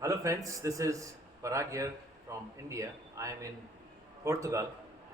Hello friends, this is Parag here from India. I am in Portugal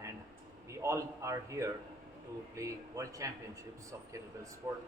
and we all are here to play World Championships of Kettlebell Sport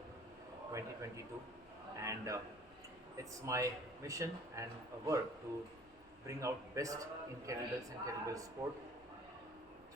2022 and it's my mission and a work to bring out best in kettlebells and kettlebell sport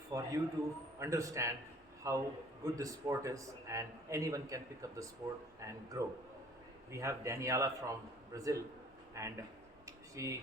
for you to understand how good this sport is and anyone can pick up the sport and grow. We have Daniela from Brazil and she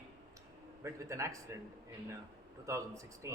met with an accident in 2016.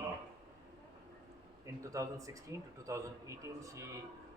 In 2016 to 2018 she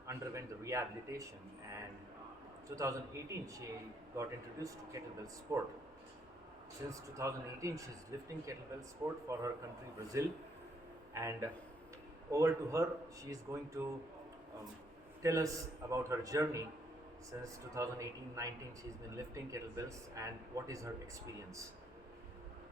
underwent the rehabilitation and 2018 she got introduced to kettlebell sport. Since 2018 she's lifting kettlebell sport for her country Brazil and over to her. She is going to um, tell us about her journey since 2018-19. She's been lifting kettlebells and what is her experience.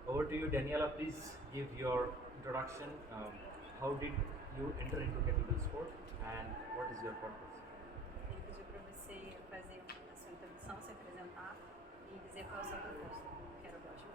Over to you, Daniela. Please give your introduction. How did you enter into kettlebell sport and what is your purpose? Ele pediu para você fazer a sua introdução, se apresentar e dizer qual é o seu propósito. Quero ver hoje.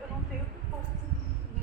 Eu não tenho propósito.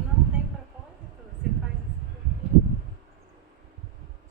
Não tem propósito. Você faz isso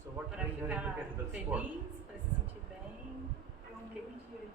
So what para made her into ficar kettlebell sport? feliz, para se sentir bem.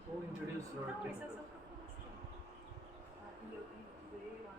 Who introduced her Não, to esse é o seu propósito. E eu tenho que dizer lá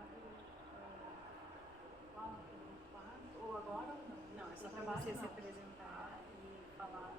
ou agora ou não? Não, é só para você se apresentar e falar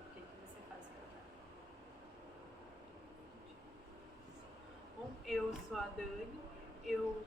o que você faz para cá. Bom, eu sou a Dani, eu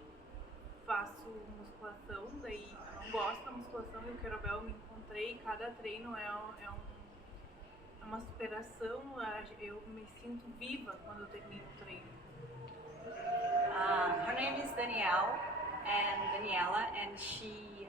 faço musculação, daí eu não gosto da musculação e o kettlebell me encontrei, cada treino é uma superação, eu me sinto viva quando eu termino o treino. Her name is Daniela, and she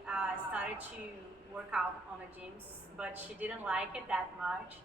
started to work out on the gyms, but she didn't like it that much.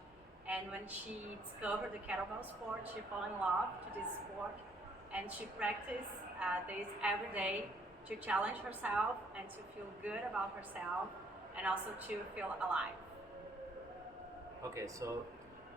And when she discovered the kettlebell sport, she fell in love to this sport, and she practiced this every day to challenge herself and to feel good about herself, and also to feel alive. Okay, so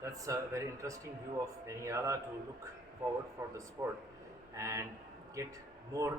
that's a very interesting view of Daniela to look forward for the sport and get more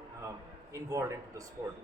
involved into the sport.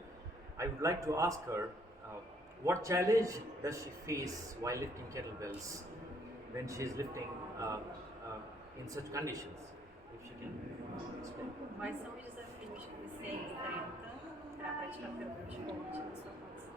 I would like to ask her what challenge does she face while lifting kettlebells when she is lifting in such conditions? If she can explain. Quais são os desafios que você enfrenta para praticar o kettlebell esporte na sua condição?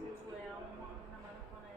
Isso é na maratona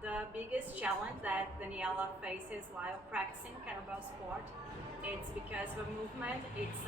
The biggest challenge that Daniela faces while practicing kettlebell sport, it's because her movement it's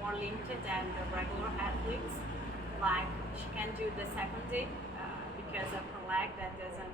more limited than the regular athletes. Like she can do the second dip because of her leg that doesn't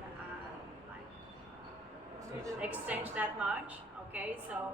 extend that much. Okay, so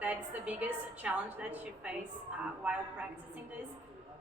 that's the biggest challenge that she faces while practicing this.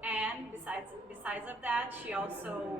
And besides of that, she also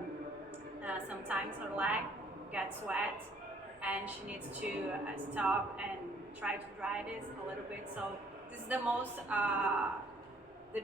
sometimes her leg gets wet and she needs to stop and try to dry this a little bit. So this is the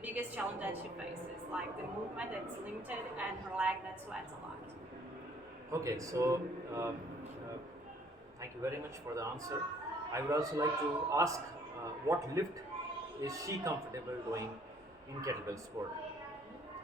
biggest challenge that she faces, like the movement that's limited and her leg that sweats a lot. Okay, so thank you very much for the answer. I would also like to ask what lift is she comfortable doing in kettlebell sport?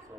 So,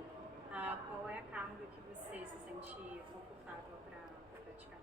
Qual é a carga que você se sente confortável para praticar?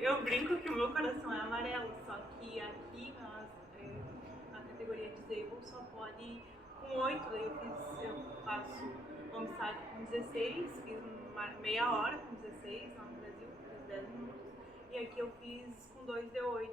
Eu brinco que o meu coração é amarelo, só que aqui na categoria Disable só pode ir com 8, daí eu faço homicide com 16, fiz meia hora com 16 lá no Brasil, fiz 10 minutos, e aqui eu fiz com 2D8,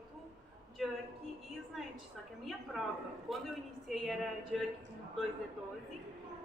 jerk e snatch, só que a minha prova, quando eu iniciei era jerk com 2D12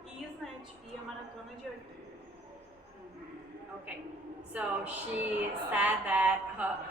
e snatch, e a maratona jerk. Okay, so she said that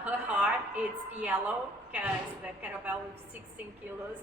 her heart is yellow because the kettlebell with 16 kilos,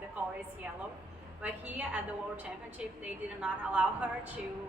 the color is yellow. But here at the World Championship, they did not allow her to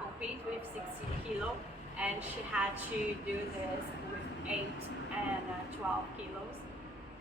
compete with 16 kilo, and she had to do this with 8 and 12 kilos.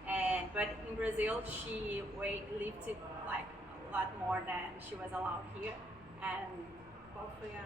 And but in Brazil, she lifted like a lot more than she was allowed here. And qual foi a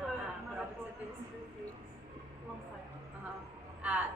prova que você fez? Long cycle.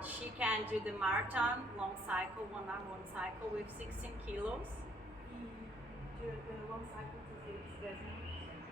She can do the marathon, long cycle, 1 hour, 1 cycle with 16 kilos. E the long cycle to 10 minutes.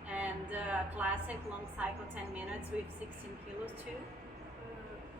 And classic long cycle 10 minutes with 16 kilos too.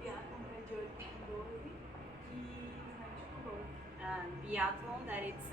Biathlon de 8 com 12 e snatch com 12. And biathlon that it's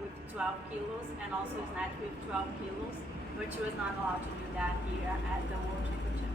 with 12 kilos and also snatch with 12 kilos, but she was not allowed to do that here at the World Championship.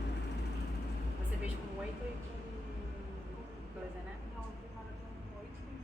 Você fez com 8 e com 12, né? Não, eu fiz maratona com 8 e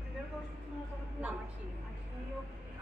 primeiro que eu fiz maratona com 8. Não, aqui. Aqui eu fiz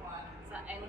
só. So, and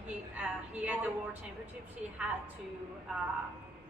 here at the World Championship, she had to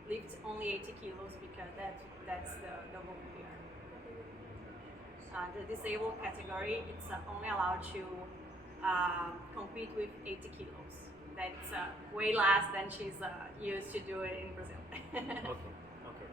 lift only 80 kilos because that's the rule here. The disabled category, it's only allowed to compete with 80 kilos. That's way less than she's used to do it in Brazil. Okay.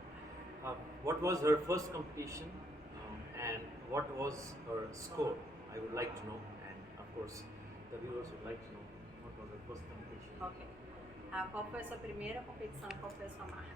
What was her first competition and what was her score? I would like to know, and of course the viewers would like to know what was her first competition. Ok. Qual foi a sua primeira competição? Qual foi a sua marca?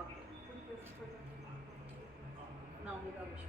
Ok. Não, me gaúcho.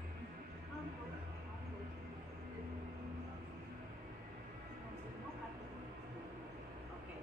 Okay.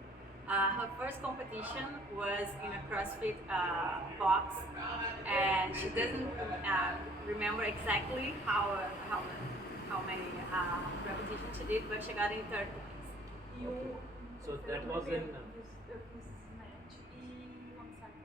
Her first competition was in a CrossFit box, and she doesn't remember exactly how many repetitions she did, but she got in third place. So that was in. Eu fiz snatch e long cycle.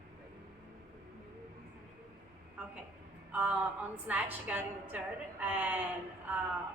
Okay. On snatch, she got in the third, and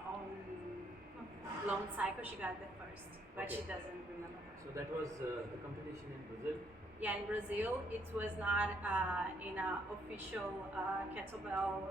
on long cycle, she got the first, but she doesn't remember. So that was the competition in Brazil. Yeah, in Brazil, it was not in an official kettlebell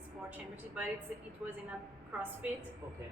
sport championship, but it was in a CrossFit, Okay.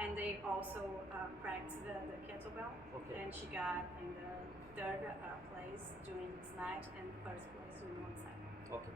and they also practiced the kettlebell. Okay. And she got in the third place doing snatch and first place doing one cycle Okay.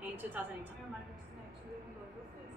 in 2018. Minha marca de snatch levou vocês.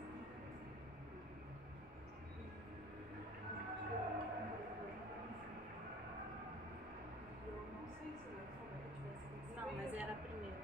Eu não sei se eu tivesse Não, mas era a primeira.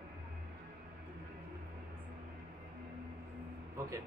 Okay.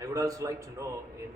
I would also like to know in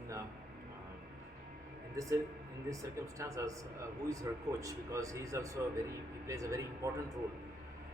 this circumstances who is her coach, because he plays a very important role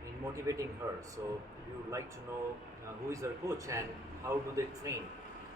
in motivating her. So we would like to know who is her coach and how do they train?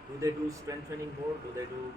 Do they do strength training more? Do they do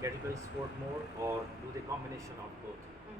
kettlebell sport more, or do they combination of both?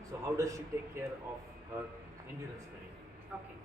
So how does she take care of her endurance training? Ok.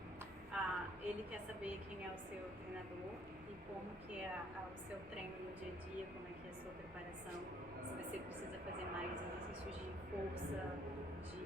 Ele quer saber quem é o seu treinador e como que é o seu treino no dia a dia, como é que é a sua preparação, se você precisa fazer mais exercícios de força, de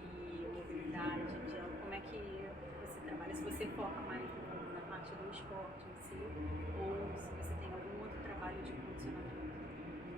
mobilidade, como é que você trabalha, se você foca mais na parte do esporte em si, ou se você tem algum outro trabalho de condicionamento.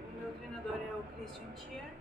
O meu treinador é o Christian Tier.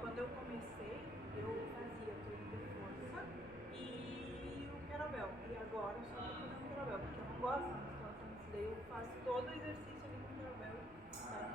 Quando eu comecei, eu fazia treino de força e o kettlebell. E agora eu só tô fazendo kettlebell, porque eu não gosto da musculação. Daí eu faço todo o exercício ali com kettlebell, sabe?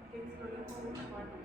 Porque eles programam uma forma.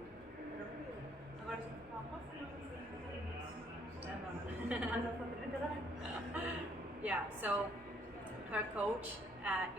Tranquilo. Agora se eu ficar uma semana sem mas eu só treino kettlebell. Yeah, so her coach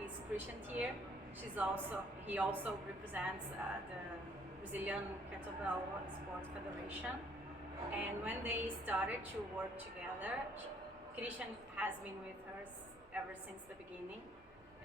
is Christian Tier. He also represents the Brazilian Kettlebell Sport Federation. And when they started to work together, Christian has been with her ever since the beginning.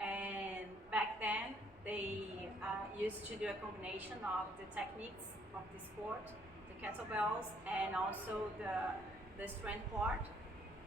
And back then, they used to do a combination of the techniques of the sport, the kettlebells, and also the strength part,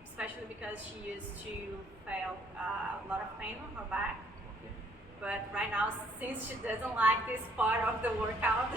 especially because she used to feel a lot of pain on her back. Okay. But right now, since she doesn't like this part of the workout,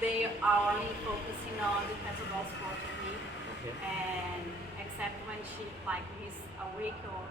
they are only focusing on the kettlebell sport technique. Okay. And except when she miss a week or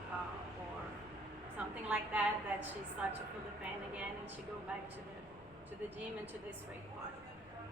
something like that she starts to feel the pain again and she go back to to the gym and to the straight part.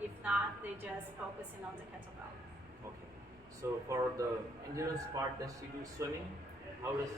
If not, they just focusing on the kettlebell. Okay. So for the endurance part, does she do swimming? How does she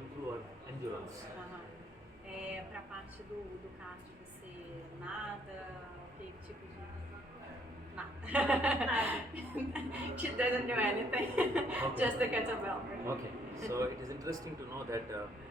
improve her endurance? Aham. É, pra parte do cardio, você nada, que tipo de... Nada. She doesn't do anything, just the kettlebell. Okay. So it is interesting to know that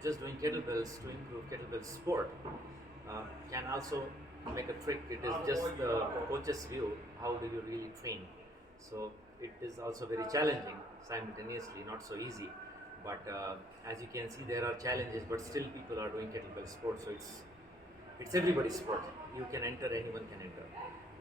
just doing kettlebells to improve kettlebell sport can also make a trick. It is just the coach's view. How do you really train? So it is also very challenging simultaneously, not so easy. But as you can see, there are challenges, but still people are doing kettlebell sport. So it's everybody's sport. You can enter, anyone can enter.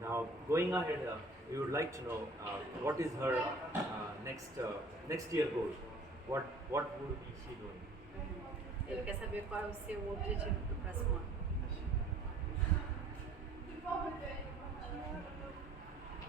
Now, going ahead, we would like to know what is her next year goal. What would be she doing? Ele quer saber qual é o seu objetivo pro próximo ano.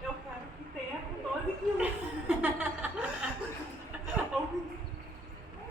Eu quero que tenha com 12 quilos.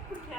Porque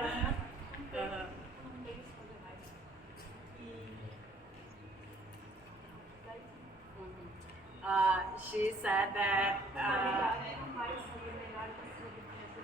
ela não tem isso fazer mais. E daí She said that não vai saber melhor que a sua diferença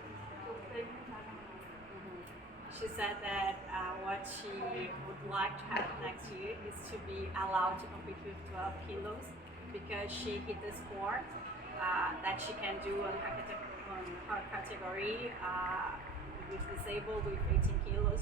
eu perguntava she said that what she would like to have next year is to be allowed to compete with 12 kilos because she hit the score that she can do on her category with disabled with 18 kilos.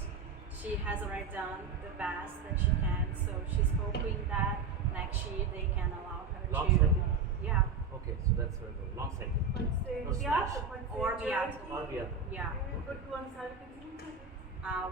She has already done the best that she can, so she's hoping that next year they can allow her Long to. cycling? Yeah. Okay, so that's her goal. Long cycling. pode ser No biatlo, smash. pode ser Or diante, biatlo. Or biathlon. Yeah. porque o ano sabe que tem que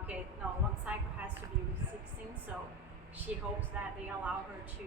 Okay, no, one cycle has to be with 16, so she hopes that they allow her to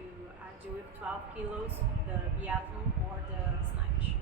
do with 12 kilos the biathlon or the snatch.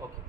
Okay.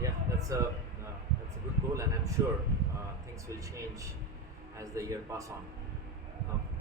Yeah, that's a good goal, and I'm sure things will change as the year pass on.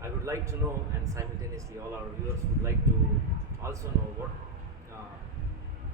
I would like to know, and simultaneously all our viewers would like to also know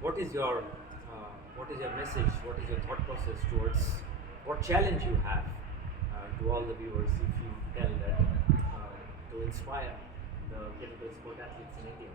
what is your message, what is your thought process towards what challenge you have to all the viewers if you tell that to inspire the kettlebell sport athletes in India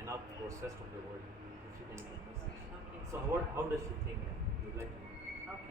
and of course rest of the world, if you can give a message. Okay. So how does she think? You would like to know? Ok.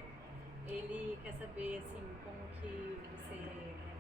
Ele quer saber assim como que você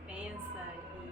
pensa e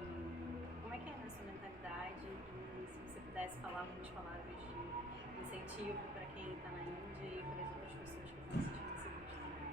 como é que é na sua mentalidade e se você pudesse falar algumas palavras de incentivo para quem está na Índia e para as outras pessoas que estão assistindo esse vídeo também.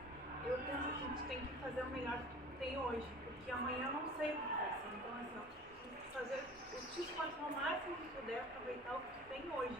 Eu penso que a gente tem que fazer o melhor que tem hoje, porque amanhã eu não sei o que vai ser. Então, assim, ó, tem que fazer o que pode ao máximo que puder, aproveitar o que tem hoje.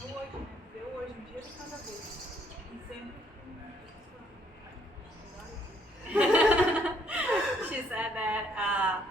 No hoje, né? Viver hoje, um dia de cada vez. E sempre She said that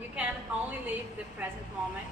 you can only live the present moment,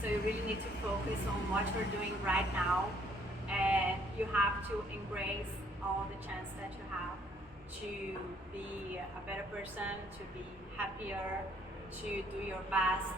so you really need to focus on what you're doing right now, and you have to embrace all the chance that you have to be a better person, to be happier, to do your best.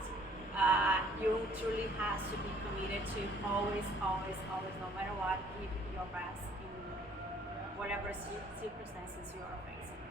You truly have to be committed to always, no matter what, give your best in whatever circumstances you are facing.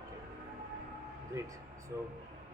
Okay. Great. So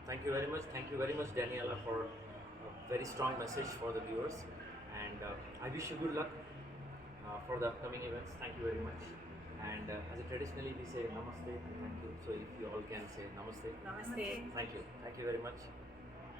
thank you very much. Thank you very much, Daniela, for a very strong message for the viewers. And I wish you good luck for the upcoming events. Thank you very much. And as traditionally we say namaste and thank you. So if you all can say namaste. Namaste. Thank you. Thank you very much.